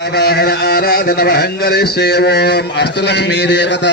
आराधनमहङ्गरिष्येवोम् अष्टलक्ष्मी देवता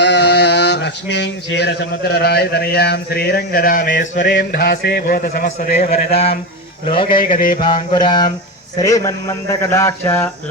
लक्ष्मीं क्षीरसमुद्ररायतनयां श्रीरङ्गरामेश्वरीं धासे भूतसमस्तदेवनितां लोकैकदीपाङ्कुरां श्रीमन्मन्दकटाक्ष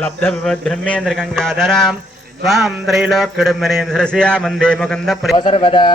लब्धविपद्ब्रह्मेन्द्रगङ्गाधरां त्वां त्रैलोक्यडुम्बनीं धरस्या वन्दे मुकुन्दप्रिय सर्वदा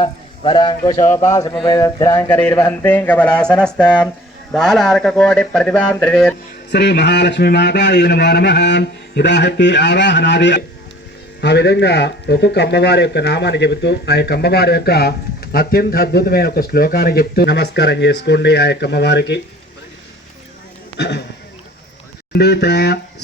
वराङ्कुशोपासमुपैदध्राङ्करीर्वहन्तीं कमलासनस्तां बालार्ककोटि प्रतिभां त्रिवेद श्री महालक्ष्मी माता नमो नमः హిదాహతి ఆవాహనాది ఆ విధంగా ఒక్కొక్క అమ్మవారి యొక్క నామాన్ని చెబుతూ ఆ యొక్క అమ్మవారి యొక్క అత్యంత అద్భుతమైన ఒక శ్లోకాన్ని చెప్తూ నమస్కారం చేసుకోండి ఆ యొక్క అమ్మవారికి.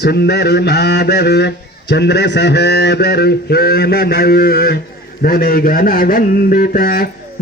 సుందరి మాధవి చంద్ర సహోదరి హేమమయీ మునిగణ వందిత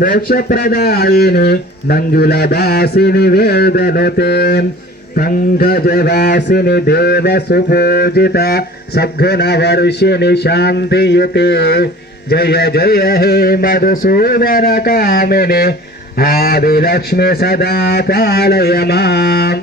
మోక్షప్రదాయిని మంజుల దాసిని వేదనతే पंकजवासिनि देव सुपूजित सद्गुणवर्षिणि शान्तियुते जय जय हे मधुसूदन कामिनि आदिलक्ष्मी सदा पालय माम्.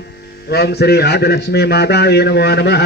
ओम श्री आदिलक्ष्मी मातायै नमो नमः.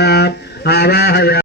आवाहय